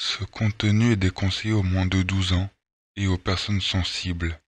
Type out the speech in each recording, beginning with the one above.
Ce contenu est déconseillé aux moins de 12 ans et aux personnes sensibles.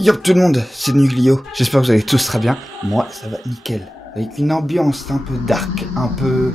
Yo tout le monde, c'est Nuclio, j'espère que vous allez tous très bien. Moi ça va nickel, avec une ambiance un peu dark, un peu...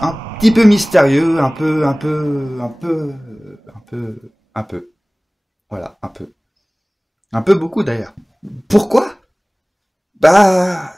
un petit peu mystérieux, un peu... Voilà, un peu. Un peu beaucoup d'ailleurs. Pourquoi? Bah...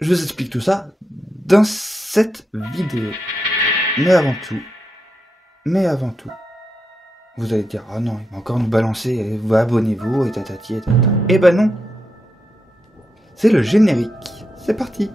Je vous explique tout ça dans cette vidéo. Mais avant tout, vous allez dire, ah non, il va encore nous balancer, abonnez-vous, et tatati, et tata. Eh ben non, c'est le générique. C'est parti.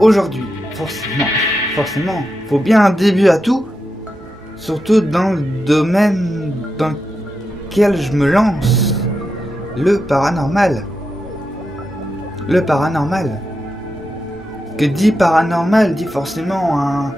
Aujourd'hui, forcément, faut bien un début à tout, surtout dans le domaine dans lequel je me lance, le paranormal. Le paranormal. Que dit paranormal dit forcément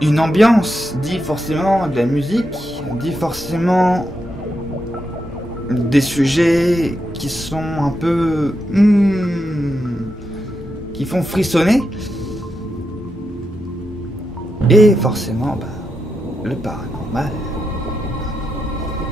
une ambiance, dit forcément de la musique, dit forcément des sujets qui sont un peu... qui font frissonner. Et forcément, le paranormal,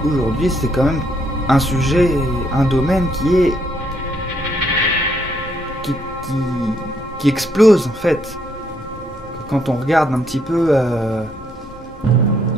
aujourd'hui, c'est quand même un sujet, un domaine qui explose en fait. Quand on regarde un petit peu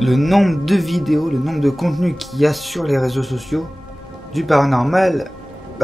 le nombre de vidéos, le nombre de contenus qu'il y a sur les réseaux sociaux du paranormal,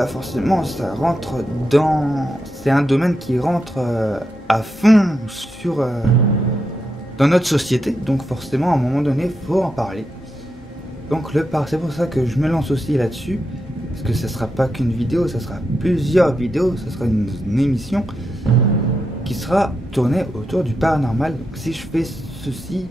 forcément ça rentre dans... C'est un domaine qui rentre à fond dans notre société, donc forcément à un moment donné faut en parler. Donc c'est pour ça que je me lance aussi là-dessus, parce que ça sera pas qu'une vidéo, ça sera plusieurs vidéos, ça sera une émission qui sera tournée autour du paranormal. Donc si je fais ceci,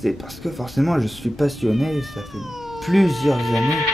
c'est parce que forcément je suis passionné, ça fait plusieurs années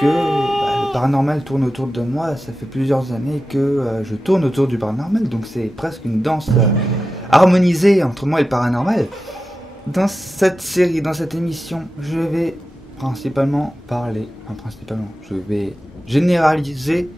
que le paranormal tourne autour de moi, ça fait plusieurs années que je tourne autour du paranormal, donc c'est presque une danse harmonisée entre moi et le paranormal. Dans cette série, dans cette émission, je vais principalement je vais généraliser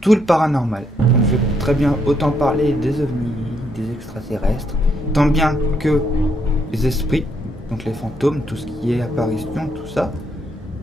tout le paranormal. Donc, je vais très bien autant parler des ovnis, des extraterrestres, tant bien que les esprits, donc les fantômes, tout ce qui est apparition, tout ça.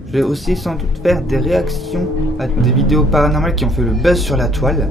Je vais aussi sans doute faire des réactions à des vidéos paranormales qui ont fait le buzz sur la toile.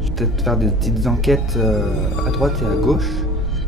Je vais peut-être faire des petites enquêtes à droite et à gauche.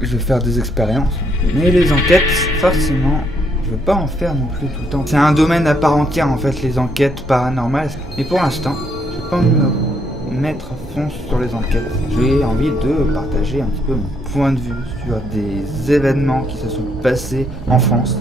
Je vais faire des expériences. Mais les enquêtes, forcément, je vais pas en faire non plus tout le temps. C'est un domaine à part entière en fait, les enquêtes paranormales. Mais pour l'instant, je vais pas me mettre à fond sur les enquêtes. J'ai envie de partager un petit peu mon point de vue sur des événements qui se sont passés en France,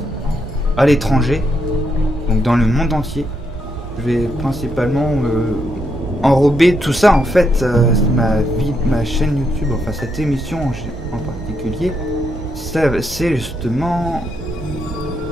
à l'étranger, donc dans le monde entier. Je vais principalement enrober tout ça en fait, ma chaîne YouTube, enfin cette émission en particulier, c'est justement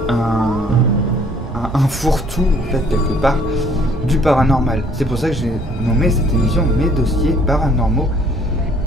un fourre-tout en fait quelque part du paranormal. C'est pour ça que j'ai nommé cette émission Mes dossiers paranormaux,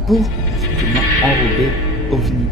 pour justement enrober ovnis,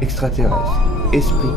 extraterrestres, esprits,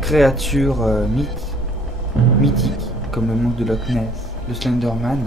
créatures mythiques comme le monstre de Loch Ness, le Slenderman,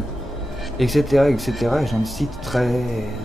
etc. etc. Et j'en citerai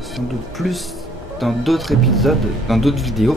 sans doute plus dans d'autres épisodes, dans d'autres vidéos.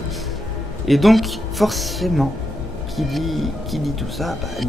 Et donc forcément, qui dit tout ça, bah, dit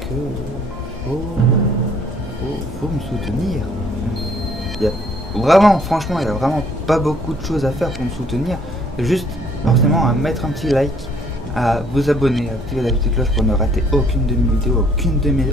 que faut me soutenir. Franchement, il y a vraiment pas beaucoup de choses à faire pour me soutenir. Juste forcément à mettre un petit like, à vous abonner, à activer la petite cloche pour ne rater aucune de mes vidéos,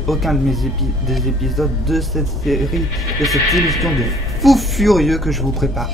aucun des épisodes de cette série, de cette émission de fou furieux que je vous prépare.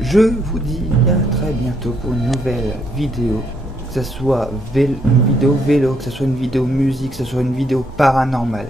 Je vous dis à très bientôt pour une nouvelle vidéo, que ce soit une vidéo vélo, que ce soit une vidéo musique, que ce soit une vidéo paranormale.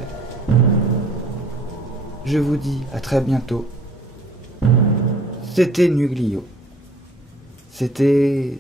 Je vous dis à très bientôt. C'était Nuglio. C'était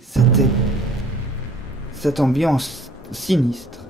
cette ambiance sinistre.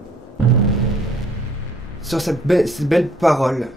Sur ces belles paroles,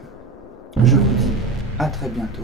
je vous dis à très bientôt.